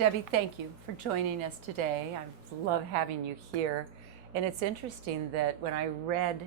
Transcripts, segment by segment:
Debbie, thank you for joining us today. I love having you here. And it's interesting that when I read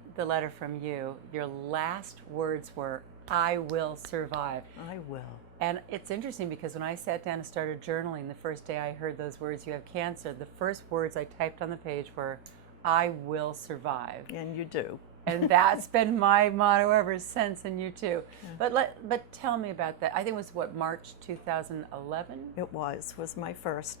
the letter from you, your last words were, I will survive. I will. And it's interesting because when I sat down and started journaling the first day I heard those words, you have cancer, the first words I typed on the page were, I will survive. And you do. And that's been my motto ever since, and you too. Yeah. But tell me about that. I think it was, what, March 2011? It was my first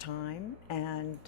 time, and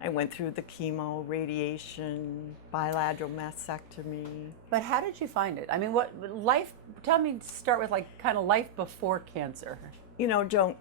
I went through the chemo, radiation, bilateral mastectomy. But how did you find it? I mean, what life, tell me, start with like kind of life before cancer. You know, Joan,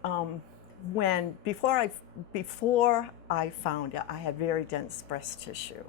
before I found it, I had very dense breast tissue.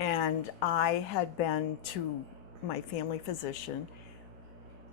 And I had been to my family physician,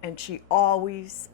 and she always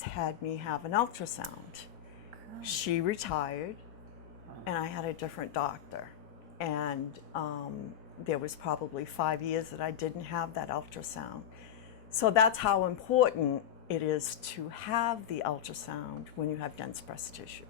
had me have an ultrasound. Good. She retired, and I had a different doctor. And there was probably 5 years that I didn't have that ultrasound. So that's how important it is to have the ultrasound when you have dense breast tissue.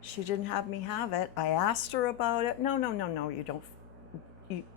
She didn't have me have it. I asked her about it. No,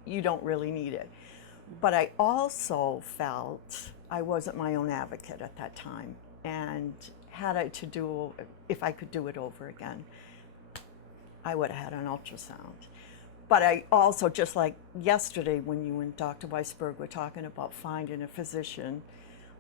you don't really need it. But I also felt I wasn't my own advocate at that time. And if I could do it over again, I would have had an ultrasound. But I also, just like yesterday when you and Dr. Weisberg were talking about finding a physician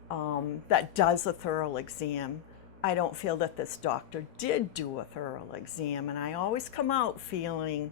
that does a thorough exam, I don't feel that this doctor did do a thorough exam, and I always come out feeling,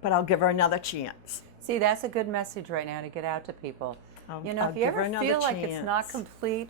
but I'll give her another chance. See, that's a good message right now to get out to people. If you ever feel like it's not complete,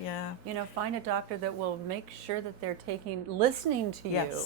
find a doctor that will make sure that they're listening to you.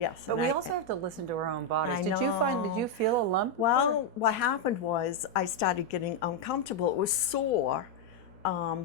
Yes. But we also have to listen to our own bodies. Did you feel a lump? Well, what happened was I started getting uncomfortable. It was sore.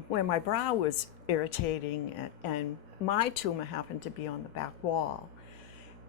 Where my brow was irritating, and my tumor happened to be on the back wall,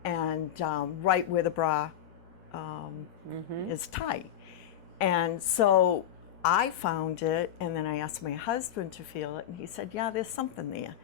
and right where the bra is tight. And so I found it, and then I asked my husband to feel it, and he said, yeah, there's something there.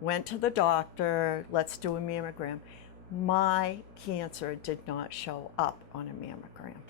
Went to the doctor, let's do a mammogram. My cancer did not show up on a mammogram.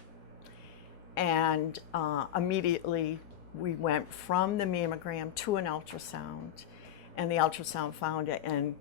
And immediately, we went from the mammogram to an ultrasound, and the ultrasound found it. And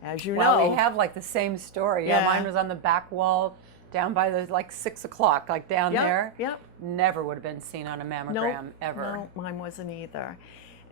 as you know, we have like the same story. Yeah, mine was on the back wall, down by the 6 o'clock, like down there. Yep. Never would have been seen on a mammogram ever. No, mine wasn't either.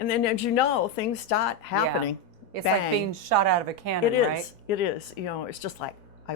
And then, as you know, things start happening. Yeah. It's like being shot out of a cannon, right? It is. You know, it's just like, I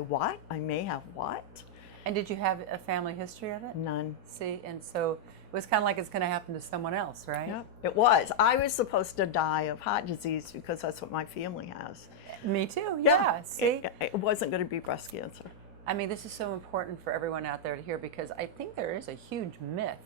may have what? And did you have a family history of it? None. See, and so it was kind of like it's going to happen to someone else, right? Yep, it was. I was supposed to die of heart disease because that's what my family has. Me too, yeah. See? It wasn't going to be breast cancer. I mean, this is so important for everyone out there to hear, because I think there is a huge myth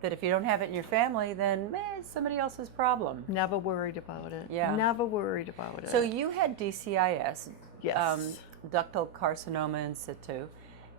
that if you don't have it in your family, then it's somebody else's problem. Never worried about it. Yeah. Never worried about it. So you had DCIS, yes, ductal carcinoma in situ,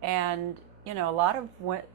and you know,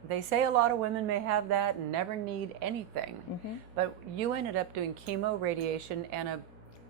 they say a lot of women may have that and never need anything. Mm-hmm. But you ended up doing chemo, radiation, and a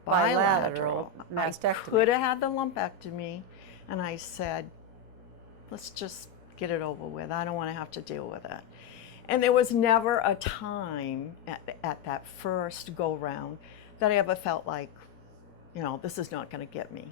bilateral mastectomy. I could have had the lumpectomy, and I said, let's just get it over with. I don't want to have to deal with it. And there was never a time at that first go-round that I ever felt like, you know, this is not going to get me.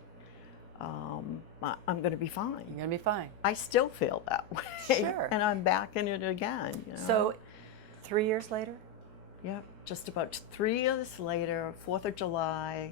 I'm going to be fine. You're going to be fine. I still feel that way. Sure. And I'm back in it again. You know? So 3 years later? Yeah, just about 3 years later, 4th of July,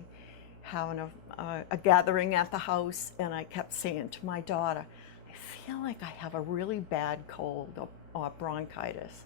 having a gathering at the house, and I kept saying to my daughter, I feel like I have a really bad cold or bronchitis.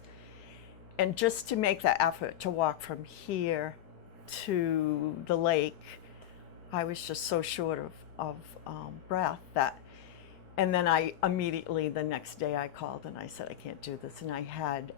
And just to make the effort to walk from here to the lake, I was just so short of breath and then I immediately, the next day I called and I said, I can't do this. And I had,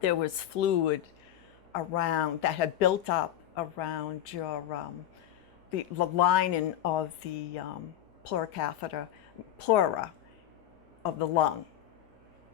there was fluid around, that had built up around your, the lining of the pleura of the lung.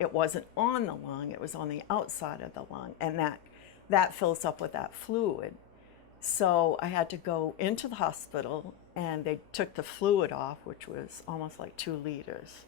It wasn't on the lung, it was on the outside of the lung. And that that fills up with that fluid. So I had to go into the hospital, and they took the fluid off, which was almost like 2 liters.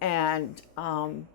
And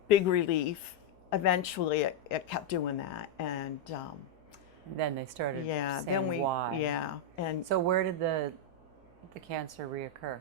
big relief. Eventually, it kept doing that, and then they started yeah, saying then we why. yeah, and So where did the cancer reoccur?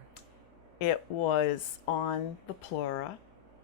it was on the pleura,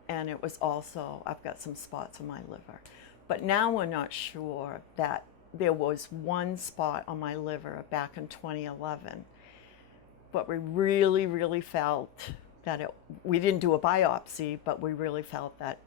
and it was also, I've got some spots on my liver. But now we're not sure that there was one spot on my liver back in 2011. But we really, really felt that we didn't do a biopsy, but we really felt that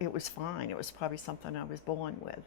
it was fine. It was probably something I was born with.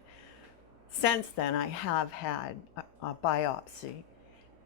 Since then, I have had a biopsy,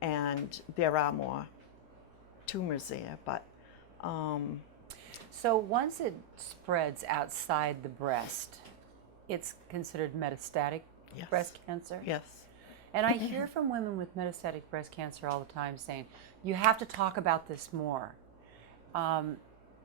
and there are more tumors there, but So once it spreads outside the breast, it's considered metastatic yes. breast cancer? Yes. And I hear from women with metastatic breast cancer all the time saying, you have to talk about this more.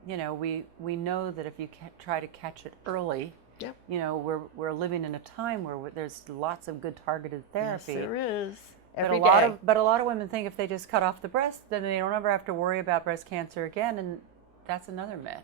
You know, we know that if you try to catch it early, Yep. you know, we're living in a time where there's lots of good targeted therapy. Yes, there is. But Every a lot day. of a lot of women think if they just cut off the breast, then they don't ever have to worry about breast cancer again, and that's another myth,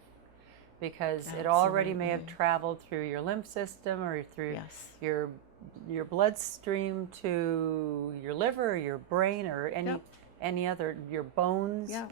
because it already may have traveled through your lymph system or through Yes. your bloodstream to your liver, or your brain, or any other, your bones. Yeah.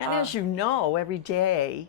And as you know, every day,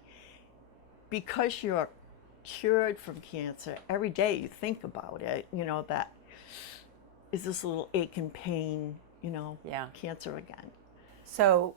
because you're cured from cancer, every day you think about it, you know, that is this little ache and pain, you know, cancer again. So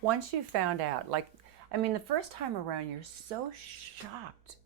once you found out, like, I mean, the first time around, you're so shocked,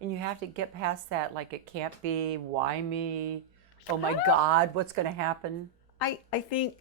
and you have to get past that, like, it can't be, why me? Oh my God, what's going to happen? I think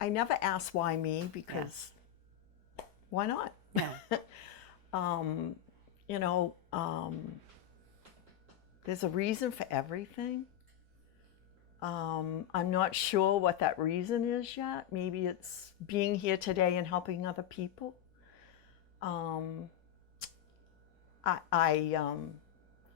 I never asked why me, because why not? Yeah. You know, there's a reason for everything. I'm not sure what that reason is yet. Maybe it's being here today and helping other people. I'm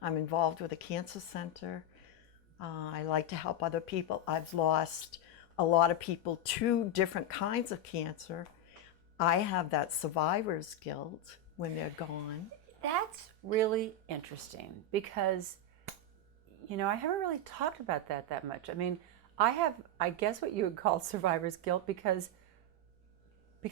involved with a cancer center. I like to help other people. I've lost a lot of people to different kinds of cancer. I have that survivor's guilt when they're gone. That's really interesting, because, you know, I haven't really talked about that much. I mean, I have, I guess, what you would call survivor's guilt, because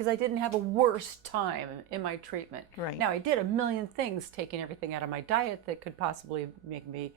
I didn't have a worse time in my treatment. Right. Now, I did a million things, taking everything out of my diet that could possibly make me,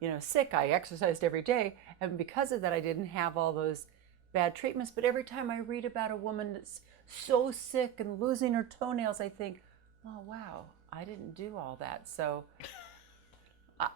you know, sick. I exercised every day, and because of that, I didn't have all those bad treatments. But every time I read about a woman that's so sick and losing her toenails, I think, oh, wow, I didn't do all that. So,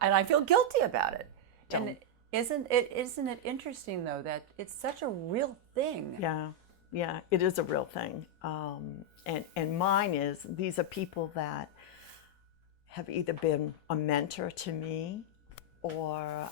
and I feel guilty about it. Don't. And isn't it interesting, though, that it's such a real thing? Yeah, it is a real thing. And mine is, these are people that have either been a mentor to me, or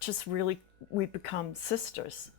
just really, we've become sisters.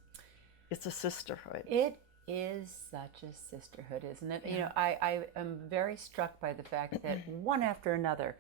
It's a sisterhood. It is such a sisterhood, isn't it? Yeah. You know, I am very struck by the fact that one after another,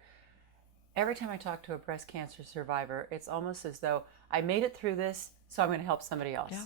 every time I talk to a breast cancer survivor, it's almost as though I made it through this, so I'm going to help somebody else. Yeah.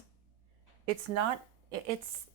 It's not, it's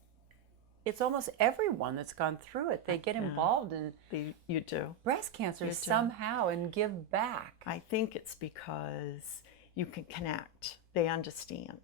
almost everyone that's gone through it. They get involved in You do. breast cancer somehow and give back. I think it's because you can connect. They understand.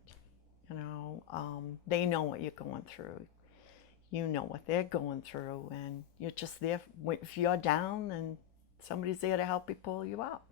You know, they know what you're going through. You know what they're going through, and you're just there. If you're down, then somebody's there to help you pull you up.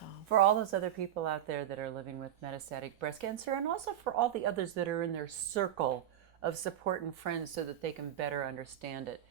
So. For all those other people out there that are living with metastatic breast cancer, and also for all the others that are in their circle of support and friends so that they can better understand it,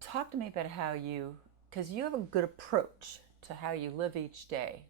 talk to me about how you, because you have a good approach to how you live each day.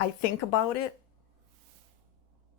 I think about it,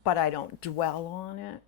but I don't dwell on it.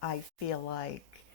I feel like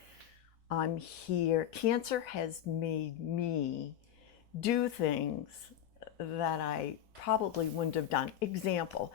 I'm here. Cancer has made me do things that I probably wouldn't have done. Example,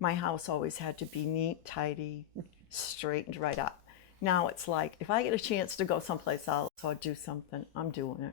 my house always had to be neat, tidy, straightened right up. Now it's like, if I get a chance to go someplace else or do something, I'm doing it.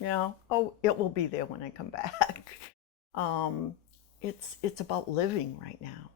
You know, oh, it will be there when I come back. It's about living right now,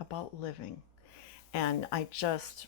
about living. And I just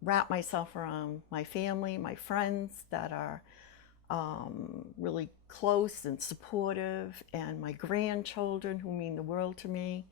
wrap myself around my family, my friends that are really close and supportive, and my grandchildren who mean the world to me.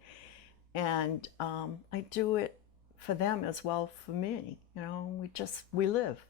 And I do it for them as well for me. You know, we live.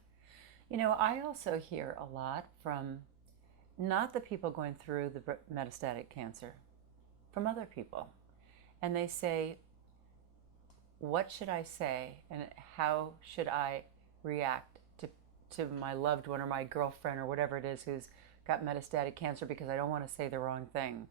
You know, I also hear a lot from not the people going through the metastatic cancer, from other people. And they say, what should I say and how should I react to my loved one or my girlfriend or whatever it is who's got metastatic cancer, because I don't want to say the wrong thing.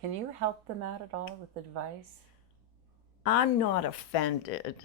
Can you help them out at all with advice? I'm not offended.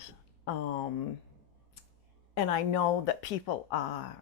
And I know that people are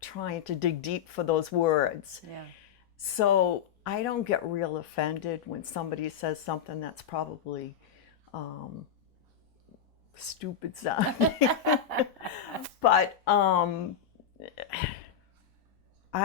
trying to dig deep for those words. Yeah. So I don't get real offended when somebody says something that's probably stupid sounding. But I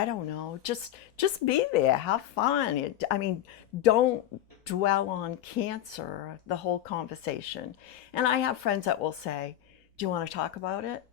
don't know. Just be there. Have fun. I mean, don't dwell on cancer the whole conversation. And I have friends that will say, do you want to talk about it?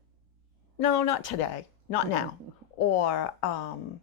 No, not today. Not now. Or, no,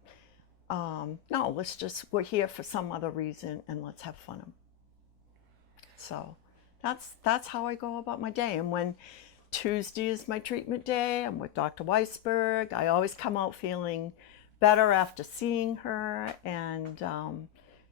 we're here for some other reason and let's have fun. So that's how I go about my day. And when Tuesday is my treatment day, I'm with Dr. Weisberg. I always come out feeling better after seeing her, and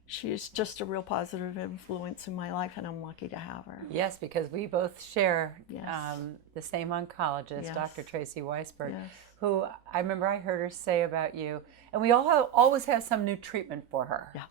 she's just a real positive influence in my life, and I'm lucky to have her. Yes, because we both share Yes. the same oncologist, Yes. Dr. Tracy Weisberg, Yes. who I remember I heard her say about you, and we always have some new treatment for her. Yeah.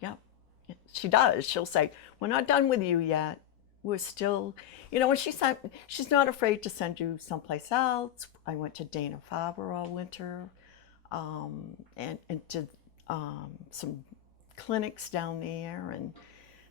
Yeah. She does. She'll say, we're not done with you yet. We're still, you know, and she's not afraid to send you someplace else. I went to Dana-Farber all winter, and to some clinics down there, and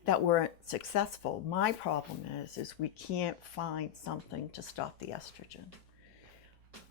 that weren't successful. My problem is we can't find something to stop the estrogen.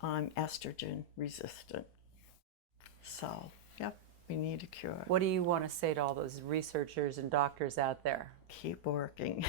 I'm estrogen resistant. So, yep, we need a cure. What do you want to say to all those researchers and doctors out there? Keep working.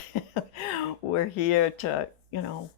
We're here to, you know,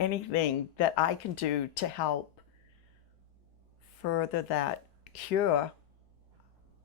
anything that I can do to help further that cure,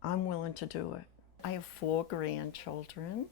I'm willing to do it. I have 4 grandchildren,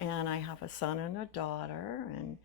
and I have a son and a daughter, and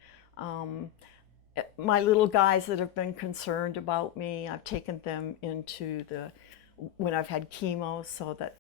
my little guys that have been concerned about me, I've taken them into when I've had chemo, so that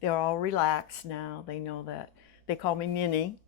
they're all relaxed now. They know that they call me Ninny,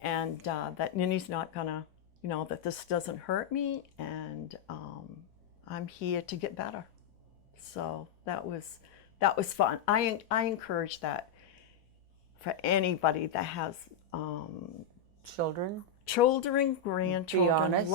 and that Ninny's not gonna, you know, that this doesn't hurt me, and I'm here to get better. So that was fun. I encourage that for anybody that has Children, grandchildren. be honest.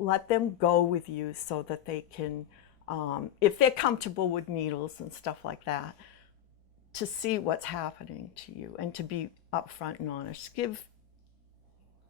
Let them go with you so that they can, if they're comfortable with needles and stuff like that, to see what's happening to you and to be upfront and honest. Give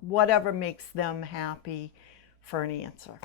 whatever makes them happy for an answer.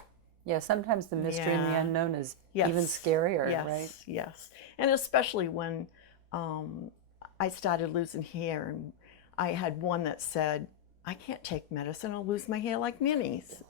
Yeah, sometimes the mystery and the unknown is even scarier, right? Yes, and especially when I started losing hair, and I had one that said, I can't take medicine, I'll lose my hair like Minnie's.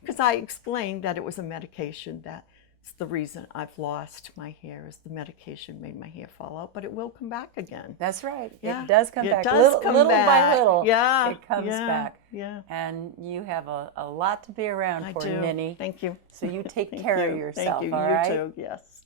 Because I explained that it was a medication that's the reason I've lost my hair, is the medication made my hair fall out, but it will come back again. That's right. Yeah. It does come back. It does little back. by little, Yeah. it comes back. Yeah. And you have a lot to be around I for, do. Ninny. Thank you. So you take care of yourself, Thank you. all You right? too, yes.